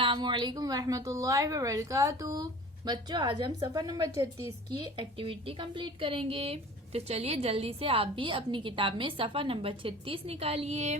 अस्सलामुअलैकुम रहमतुल्लाहि व बरकातुहू। बच्चों, आज हम सफ़र नंबर 36 की एक्टिविटी कंप्लीट करेंगे। तो चलिए जल्दी से आप भी अपनी किताब में सफ़र नंबर 36 निकालिए।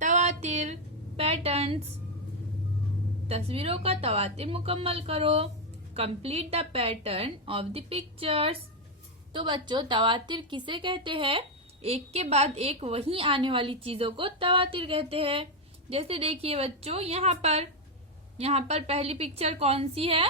तवातिर पैटर्न्स, तस्वीरों का तवातिर मुकम्मल करो। Complete the pattern of the pictures. तो बच्चों, तवातिर किसे कहते हैं? एक के बाद एक वही आने वाली चीजों को तवातिर कहते हैं। जैसे देखिए बच्चों, यहाँ पर पहली पिक्चर कौन सी है?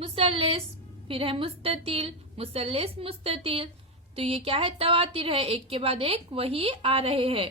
मुसल्लिस, फिर है मुस्ततिल, मुसल्लिस मुस्ततिल। तो ये क्या है? तवातिर है, एक के बाद एक वही आ रहे हैं।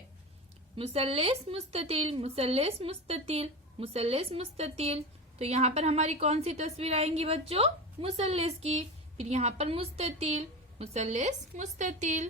मुसल्लिस मुस्ततिल, मुसल्लिस मुस्ततिल, मुसल्लिस मुस्ततिल। तो यहाँ पर हमारी कौन सी तस्वीर आएंगी बच्चों? मुसल्लिस की। फिर यहाँ पर मुस्ततिल, मुसल्लिस मुस्ततिल।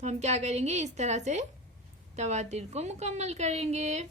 तो हम क्या करेंगे? इस तरह से तवातिर को मुकम्मल करेंगे।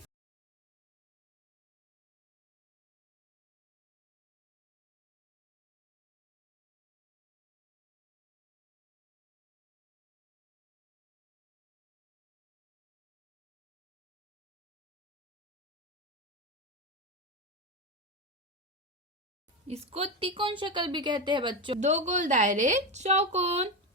इसको त्रिकोण शक्ल भी कहते हैं बच्चों। दो गोल दायरे चौकोन,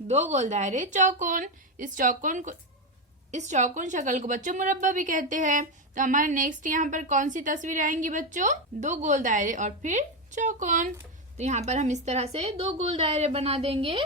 दो गोल दायरे चौकोन। इस चौकोन शक्ल को बच्चों मुरब्बा भी कहते हैं। तो हमारे नेक्स्ट यहाँ पर कौन सी तस्वीर आएंगी बच्चों? दो गोल दायरे और फिर चौकोन। तो यहाँ पर हम इस तरह से दो गोल दायरे बना देंगे।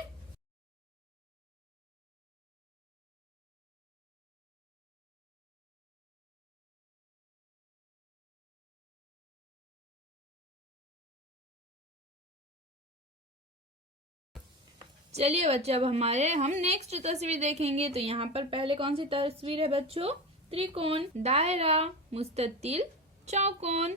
चलिए बच्चों, अब हम नेक्स्ट तस्वीर देखेंगे। तो यहाँ पर पहले कौन सी तस्वीर है बच्चों? त्रिकोण, दायरा, मुस्ततिल, चौकोन।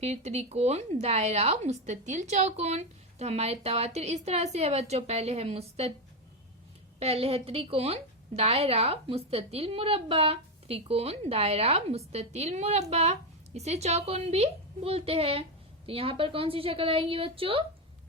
फिर त्रिकोण, दायरा, मुस्ततिल, चौकोन। तो हमारे तवातिर इस तरह से है बच्चों। पहले है त्रिकोण, दायरा, मुस्ततिल, मुरब्बा। त्रिकोण, दायरा, मुस्ततिल, मुरब्बा। इसे चौकोन भी बोलते हैं। तो यहाँ पर कौन सी शक्ल आएगी बच्चों?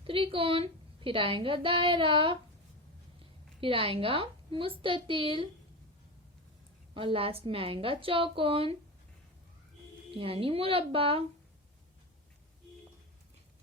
त्रिकोण, फिर आएगा दायरा, फिर आएगा मुस्ततिल और लास्ट में आएगा चौकोन यानी मुरब्बा।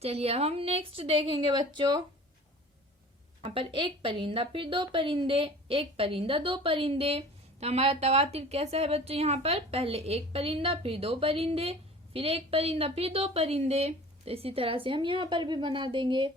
चलिए अब हम नेक्स्ट देखेंगे बच्चों। यहाँ पर एक परिंदा, फिर दो परिंदे, एक परिंदा, दो परिंदे। तो हमारा तवातिर कैसा है बच्चों? यहाँ पर पहले एक परिंदा, फिर दो परिंदे, फिर एक परिंदा, फिर दो परिंदे। तो इसी तरह से हम यहाँ पर भी बना देंगे।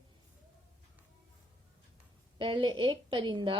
पहले एक परिंदा,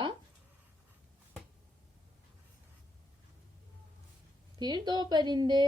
फिर दो परिंदे,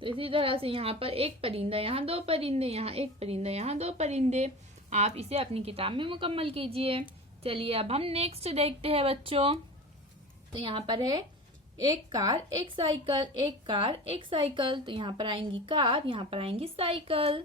तो इसी तरह से यहाँ पर एक परिंदा, यहाँ दो परिंदे, यहाँ एक परिंदा, यहाँ दो परिंदे। आप इसे अपनी किताब में मुकम्मल कीजिए। चलिए अब हम नेक्स्ट देखते हैं बच्चों। तो यहाँ पर है एक कार, एक साइकिल, एक कार, एक साइकिल। तो यहाँ पर आएंगी कार, यहाँ पर आएंगी साइकिल।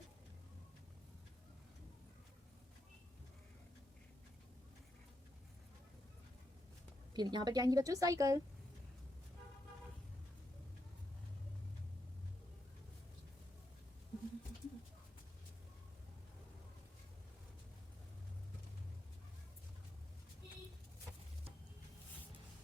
फिर यहाँ पर क्या आएंगी बच्चों? साइकिल।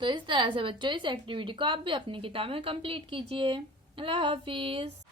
तो इस तरह से बच्चों इस एक्टिविटी को आप भी अपनी किताब में कंप्लीट कीजिए। अल्लाह हाफिज।